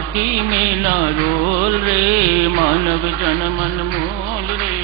माटी में न रोल रे, मानव जन्म अनमोल रे।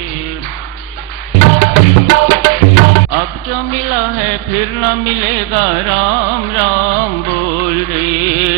अब जो मिला है फिर न मिलेगा, राम राम बोल रे।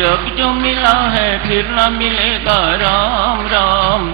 अब जो मिला है फिर न मिलेगा, राम राम।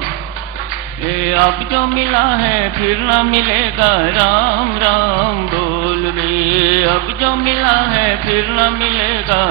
अब जो मिला है फिर न मिलेगा, राम राम बोल रे। अब जो मिला है फिर न मिलेगा,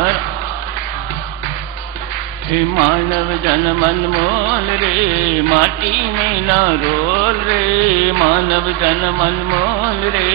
मानव जन्म अनमोल रे, माटी में न रोल रे। मानव जन्म अनमोल रे,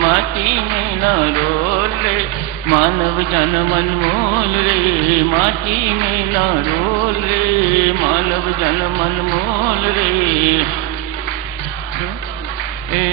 माटी में न रोल रे। मानव जन्म अनमोल रे, माटी में न रोल रे। मानव जन्म अनमोल रे।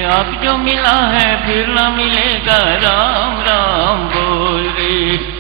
अब जो मिला है फिर न मिलेगा, राम राम बोल रे।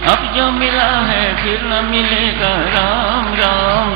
अब जो मिला है फिर न मिलेगा, राम राम।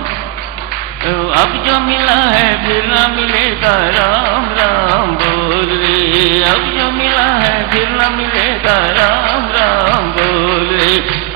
अब जो मिला है फिर न मिलेगा, राम राम बोल रे। अब जो मिला है फिर न मिलेगा, राम राम बोल रे।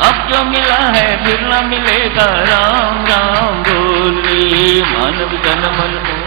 अब जो मिला है फिर न मिलेगा, राम राम बोल रे। मानव जन्म अनमोल,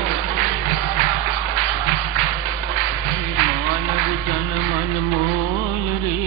जन्म अनमोल रे,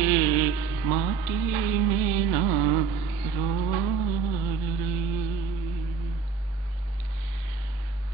माटी में ना रोल रे।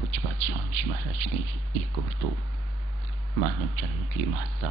पूज्यपाद स्वामी जी महाराज ने एक और दो मानव जन्म की महत्ता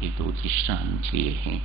के दो दृष्टांत लिए हैं।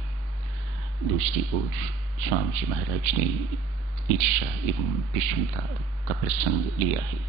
दूसरी ओर स्वामी जी महाराज ने ईर्ष्या एवं विषमता का प्रसंग लिया है।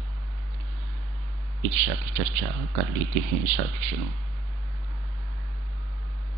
ईर्ष्या की चर्चा कर लेते हैं साधुजनों।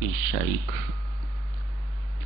ईर्ष्या एक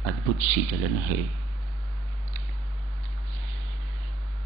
अद्भुत सी जलन है।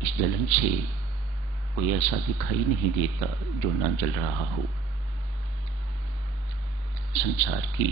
इस जलन से कोई ऐसा दिखाई नहीं देता जो ना जल रहा हो। संसार की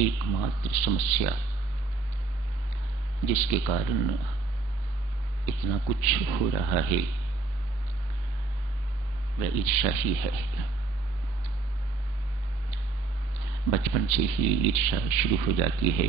एकमात्र समस्या जिसके कारण इतना कुछ हो रहा है वह ईर्ष्या ही है। बचपन से ही ईर्ष्या शुरू हो जाती है।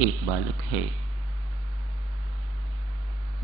एक बालक है,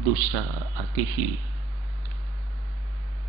दूसरा आते ही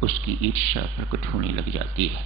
उसकी ईर्ष्या प्रकट होने लग जाती है।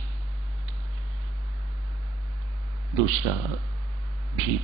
दूसरा भी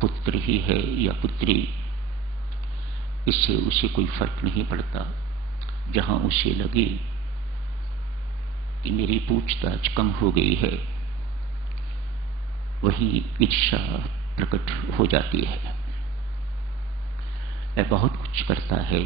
पुत्र ही है या पुत्री, इससे उसे कोई फर्क नहीं पड़ता। जहां उसे लगे कि मेरी पूछताछ कम हो गई है, वही ईर्ष्या प्रकट हो जाती है। वह बहुत कुछ करता है,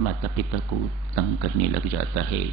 माता पिता को तंग करने लग जाता है।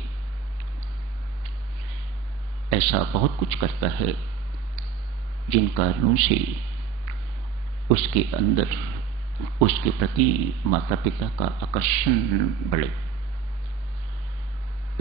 ऐसा बहुत कुछ करता है जिन कारणों से उसके अंदर उसके प्रति माता पिता का आकर्षण बढ़े।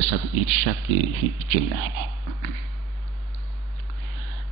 सब ईर्ष्या के ही चिन्ह है।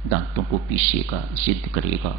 दांतों को पीसेगा, जिद करेगा,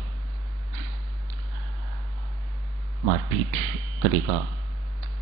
मारपीट करेगा,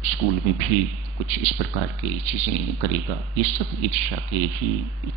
स्कूल में भी कुछ इस प्रकार की चीजें करेगा। ये सब ईर्ष्या के ही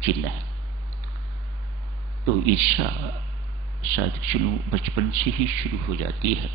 चिन्ह है। तो ईर्ष्या शायद शुरू बचपन से ही शुरू हो जाती है।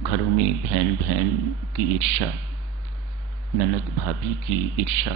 घरों में बहन बहन की ईर्ष्या, ननद भाभी की ईर्ष्या,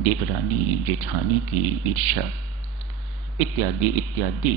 देवरानी जेठानी की ईर्ष्या इत्यादि इत्यादि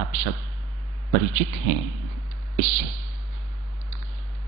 आप सब परिचित हैं। इससे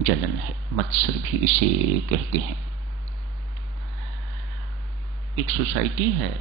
जलन है, मत्सर भी इसे कहते हैं। एक सोसाइटी है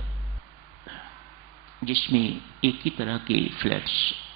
जिसमें एक ही तरह के फ्लैट्स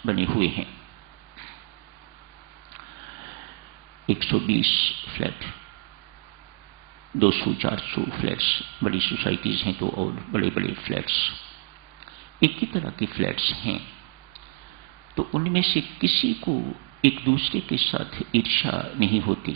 बने हुए हैं। 120 फ्लैट, 200-400 फ्लैट्स, बड़ी सोसाइटीज हैं तो और बड़े बड़े फ्लैट्स। एक ही तरह के फ्लैट्स हैं, तो उनमें से किसी को एक दूसरे के साथ ईर्ष्या नहीं होती।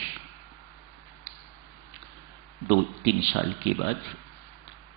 2-3 साल के बाद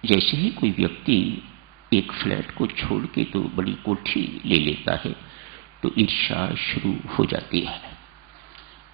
जैसे ही कोई व्यक्ति एक फ्लैट को छोड़ के तो बड़ी कोठी ले लेता है, तो ईर्ष्या शुरू हो जाती है।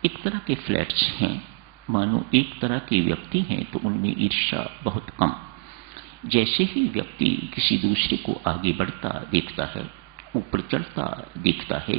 एक तरह के फ्लैट्स हैं, मानो एक तरह के व्यक्ति हैं तो उनमें ईर्ष्या बहुत कम। जैसे ही व्यक्ति किसी दूसरे को आगे बढ़ता देखता है, ऊपर चढ़ता देखता है,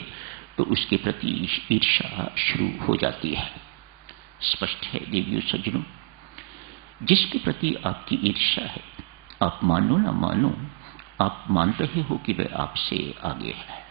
तो उसके प्रति ईर्ष्या शुरू हो जाती है। स्पष्ट है देवियों सज्जनों, जिसके प्रति आपकी ईर्ष्या है, आप मानो ना मानो, आप मान रहे हो कि वह आपसे आगे है,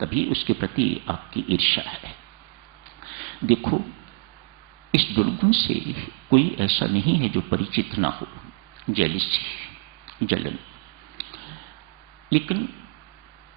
तभी उसके प्रति आपकी ईर्ष्या है। देखो, इस दुर्गुण से कोई ऐसा नहीं है जो परिचित ना हो, जेलिसी, जलन, लेकिन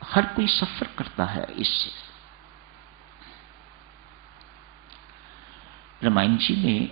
हर कोई सफर करता है इससे। रामायण जी में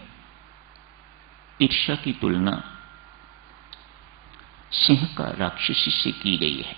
ईर्ष्या की तुलना सिंह का राक्षसी से की गई है,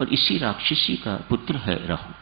और इसी राक्षसी का पुत्र है राहु।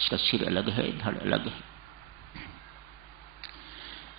इसका सिर अलग है, धड़ अलग है।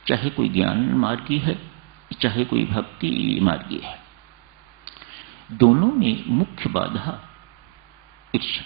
चाहे कोई ज्ञान मार्गी है, चाहे कोई भक्ति मार्गी है, दोनों में मुख्य बाधा ईर्ष्या।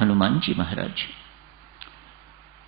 हनुमान जी महाराज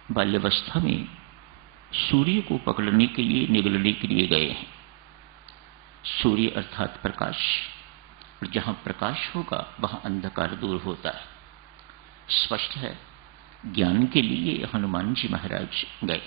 बाल्यावस्था में सूर्य को पकड़ने के लिए, निगलने के लिए गए हैं। सूर्य अर्थात प्रकाश, और जहां प्रकाश होगा वहां अंधकार दूर होता है। स्पष्ट है, ज्ञान के लिए हनुमान जी महाराज गए।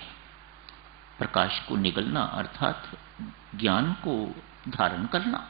प्रकाश को निगलना अर्थात ज्ञान को धारण करना,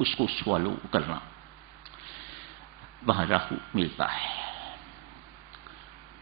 उसको स्वालो करना, वहां राहु मिलता है।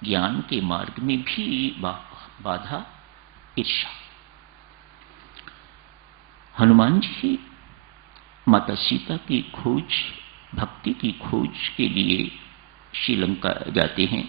ज्ञान के मार्ग में भी बाधा ईर्ष्या। हनुमान जी माता सीता की खोज, भक्ति की खोज के लिए श्रीलंका जाते हैं।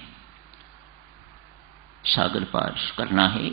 सागर पार करना है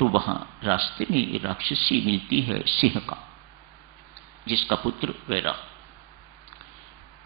तो वहां रास्ते में राक्षसी मिलती है सिंह का, जिसका पुत्र वैरा।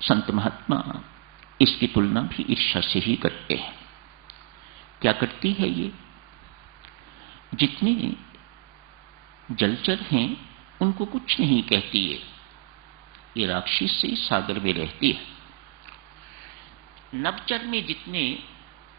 संत महात्मा इसकी तुलना भी ईर्ष्या से ही करते हैं। क्या करती है ये? जितने जलचर हैं उनको कुछ नहीं कहती है, ये राक्षसी सागर में रहती है। नवचर में जितने,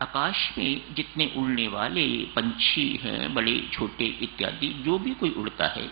आकाश में जितने उड़ने वाले पंछी हैं, बड़े छोटे इत्यादि, जो भी कोई उड़ता है,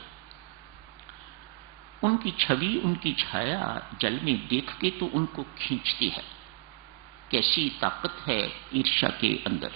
उनकी छवि, उनकी छाया जल में देख के तो उनको खींचती है। कैसी ताकत है ईर्ष्या के अंदर।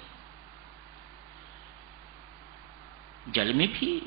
जल में भी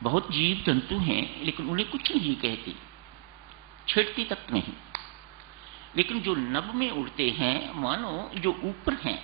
बहुत जीव जंतु हैं, लेकिन उन्हें कुछ नहीं कहती, छेड़ती तक नहीं। लेकिन जो नभ में उड़ते हैं, मानो जो ऊपर हैं,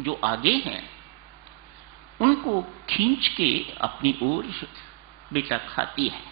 जो आगे हैं, उनको खींच के अपनी ओर बेटा खाती है।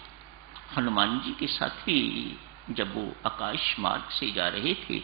हनुमान जी के साथ भी जब वो आकाश मार्ग से जा रहे थे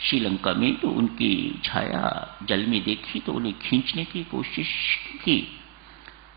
श्रीलंका में, तो उनकी छाया जल में देखी तो उन्हें खींचने की कोशिश की।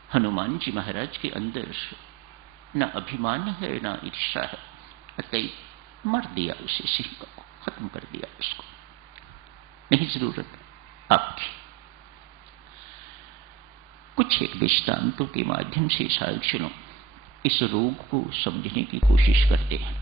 हनुमान जी महाराज के अंदर न अभिमान है न ईर्ष्या है, अतः मर दिया उसे, सिंह को खत्म कर दिया, उसको नहीं जरूरत आपकी। कुछ एक दृष्टांतों के माध्यम से शायद सुनो, इस रोग को समझने की कोशिश करते हैं।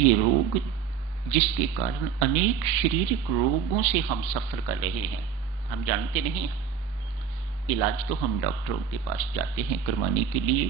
ये रोग जिसके कारण अनेक शारीरिक रोगों से हम सफर कर रहे हैं, हम जानते नहीं हैं। इलाज तो हम डॉक्टरों के पास जाते हैं करवाने के लिए,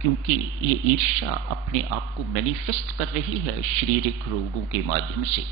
क्योंकि ये ईर्ष्या अपने आप को मैनिफेस्ट कर रही है शारीरिक रोगों के माध्यम से।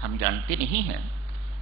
हम जानते नहीं हैं,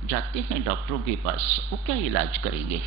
जाते हैं डॉक्टरों के पास, वो क्या इलाज करेंगे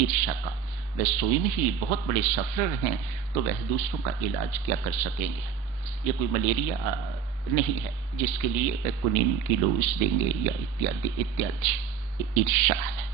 ईर्ष्या का? वह स्वयं ही बहुत बड़े सफरर हैं, तो वह दूसरों का इलाज क्या कर सकेंगे? ये कोई मलेरिया नहीं है जिसके लिए वह कुनीन की डोज देंगे या इत्यादि इत्यादि। ईर्ष्या है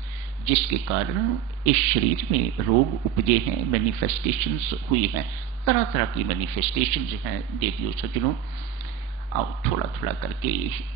जिसके कारण इस शरीर में रोग उपजे हैं, मैनिफेस्टेशंस हुई हैं, तरह तरह की मैनिफेस्टेशंस हैं। देवियों सज्जनों, आओ थोड़ा थोड़ा करके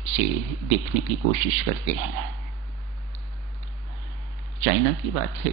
से देखने की कोशिश करते हैं। चाइना की बात है,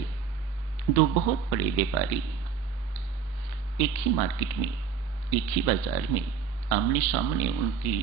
दो बहुत बड़े व्यापारी एक ही मार्केट में, एक ही बाजार में, आमने सामने उनकी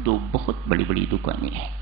दो बहुत बड़ी बड़ी दुकानें हैं।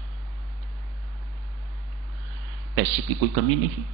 पैसे की कोई कमी नहीं,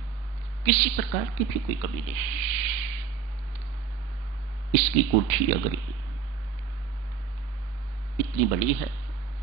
किसी प्रकार की भी कोई कमी नहीं। इसकी कोठी अगर इतनी बड़ी है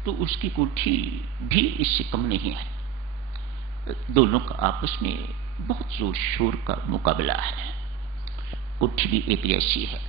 तो उसकी कोठी भी इससे कम नहीं है। दोनों का आपस में बहुत जोर शोर का मुकाबला है। कोठी भी एक जैसी है,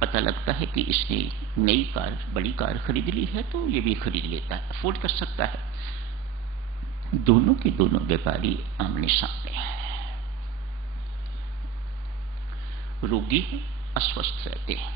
पता लगता है कि इसने नई कार, बड़ी कार खरीद ली है तो ये भी खरीद लेता है, अफोर्ड कर सकता है। दोनों के दोनों व्यापारी आमने सामने हैं, रोगी हैं, अस्वस्थ रहते हैं,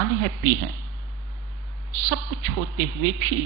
अनहैप्पी हैं, सब कुछ होते हुए भी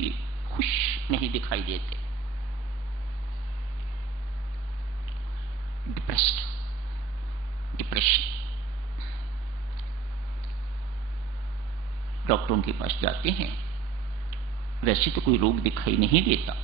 खुश नहीं दिखाई देते, डिप्रेशन। डॉक्टरों के पास जाते हैं, वैसे तो कोई रोग दिखाई नहीं देता,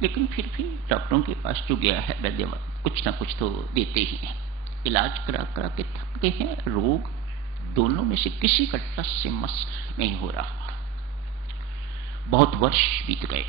लेकिन फिर भी डॉक्टरों के पास जो गया है वैद्य कुछ ना कुछ तो देते ही हैं। इलाज करा करा के थक गए हैं, रोग दोनों में से किसी का टस से मस नहीं हो रहा। बहुत वर्ष बीत गए,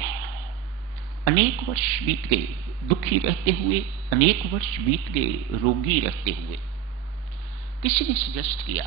अनेक वर्ष बीत गए दुखी रहते हुए, अनेक वर्ष बीत गए रोगी रहते हुए। किसी ने सजेस्ट किया,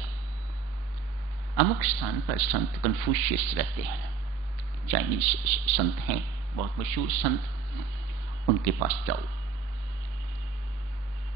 अमुक स्थान पर संत कन्फ्यूशियस रहते हैं, चाइनीज संत हैं, बहुत मशहूर संत, उनके पास जाओ,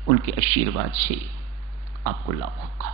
उनके आशीर्वाद से आपको लाभ होगा।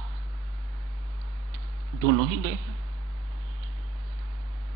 दोनों ही गए,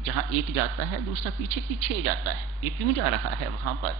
जहां एक जाता है दूसरा पीछे पीछे जाता है। ये क्यों जा रहा है वहां पर?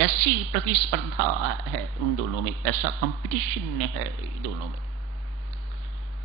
ऐसी प्रतिस्पर्धा है उन दोनों में, ऐसा कंपटीशन है दोनों में,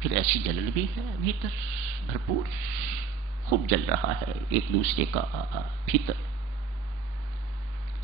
फिर ऐसी जलन भी है भीतर भरपूर, खूब जल रहा है एक दूसरे का भीतर।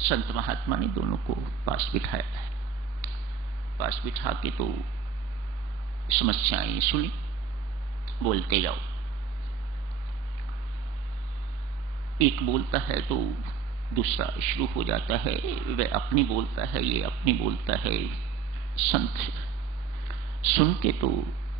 संत महात्मा ने दोनों को पास बिठाया है, पास बिठा के तो समस्याएं सुनी, बोलते जाओ। एक बोलता है तो दूसरा शुरू हो जाता है, वह अपनी बोलता है, ये अपनी बोलता है। संत सुन के तो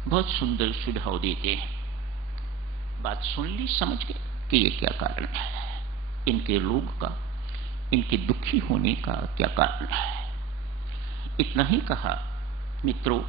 बहुत सुंदर सुझाव देते हैं, बात सुन ली, समझ गए कि ये क्या कारण है, इनके रोग का, इनके दुखी होने का क्या कारण है। इतना ही कहा, मित्रों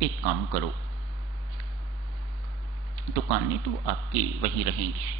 एक काम करो, दुकानें तो आपकी वहीं रहेंगी,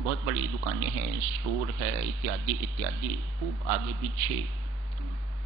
बहुत बड़ी दुकानें हैं, स्टोर है, इत्यादि इत्यादि, खूब आगे पीछे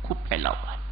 खूब फैला हुआ है।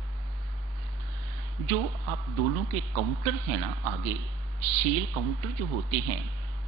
जो आप दोनों के काउंटर हैं ना, आगे सेल काउंटर जो होते हैं,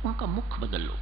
उनका मुख बदल लो।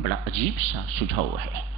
बड़ा अजीब सा सुझाव है।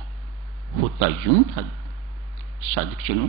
होता यूं था साधुजनों,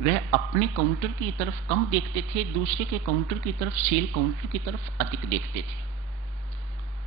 वह अपने काउंटर की तरफ कम देखते थे, दूसरे के काउंटर की तरफ, सेल काउंटर की तरफ अधिक देखते थे,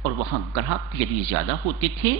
और वहां ग्राहक यदि ज्यादा होते थे,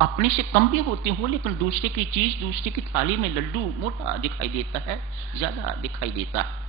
अपने से कम भी होते हो, लेकिन दूसरे की चीज, दूसरे की थाली में लड्डू मोटा दिखाई देता है, ज्यादा दिखाई देता है।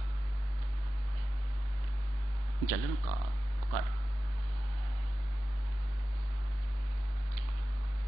जलन का कर।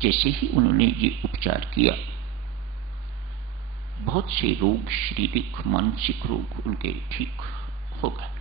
जैसे ही उन्होंने ये उपचार किया, बहुत से रोग, शारीरिक मानसिक रोग उनके ठीक हो गए।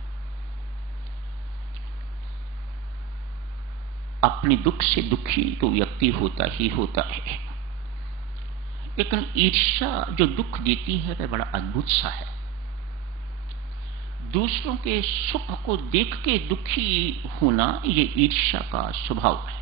अपने दुख से दुखी तो व्यक्ति होता ही होता है, लेकिन ईर्ष्या जो दुख देती है वह बड़ा अद्भुत सा है। दूसरों के सुख को देख के दुखी होना, ये ईर्ष्या का स्वभाव है।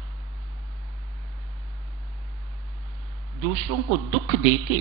दूसरों को दुख देके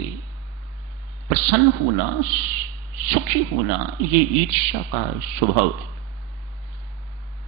प्रसन्न होना, सुखी होना, ये ईर्ष्या का स्वभाव है।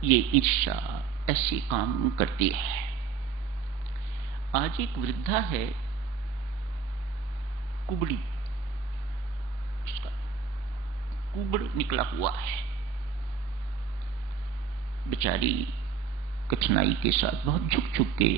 ये ईर्ष्या ऐसे काम करती है। आज एक वृद्धा है, कुबड़ी, उसका कुबड़ निकला हुआ है, बेचारी कठिनाई के साथ बहुत झुक झुक के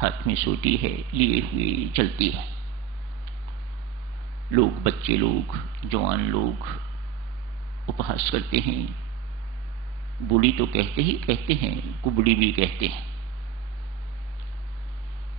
हाथ में सोटी है लिए हुए चलती है। लोग, बच्चे लोग, जवान लोग उपहास करते हैं, बूढ़ी तो कहते ही कहते हैं, कुबड़ी भी कहते हैं।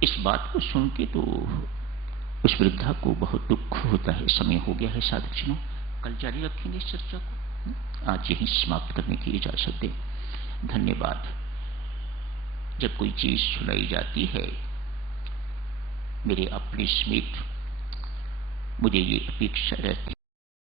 इस बात को सुन के तो उस वृद्धा को बहुत दुख होता है। समय हो गया है साधुजनों, कल जारी रखेंगे इस चर्चा को, आज यही समाप्त करने की इजाजत दें। धन्यवाद। जब कोई चीज सुनाई जाती है मेरे अपने समेत, मुझे ये अपेक्षा रहती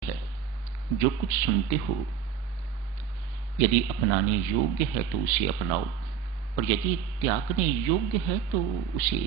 है, जो कुछ सुनते हो यदि अपनाने योग्य है तो उसे अपनाओ, और यदि त्यागने योग्य है तो उसे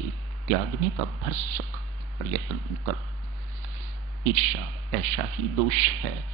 त्यागने का भरसक प्रयत्न करो। ईर्ष्या ऐसा ही दोष है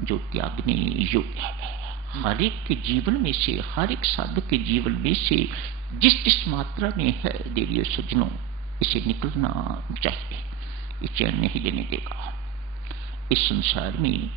जो त्यागने योग्य है। हर एक के जीवन में से, हर एक साधक के जीवन में से जिस जिस मात्रा में है देवियों सज्जनों, इसे निकलना चाहिए। ये चैन नहीं लेने देगा। इस संसार में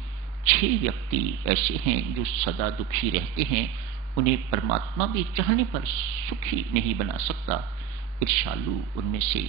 6 व्यक्ति ऐसे हैं जो सदा दुखी रहते हैं, उन्हें परमात्मा भी चाहने पर सुखी नहीं बना सकता। ईर्ष्यालु उनमें से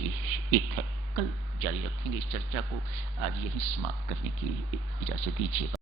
एक है। कल जारी रखेंगे इस चर्चा को, आज यही समाप्त करने की इजाजत दीजिएगा।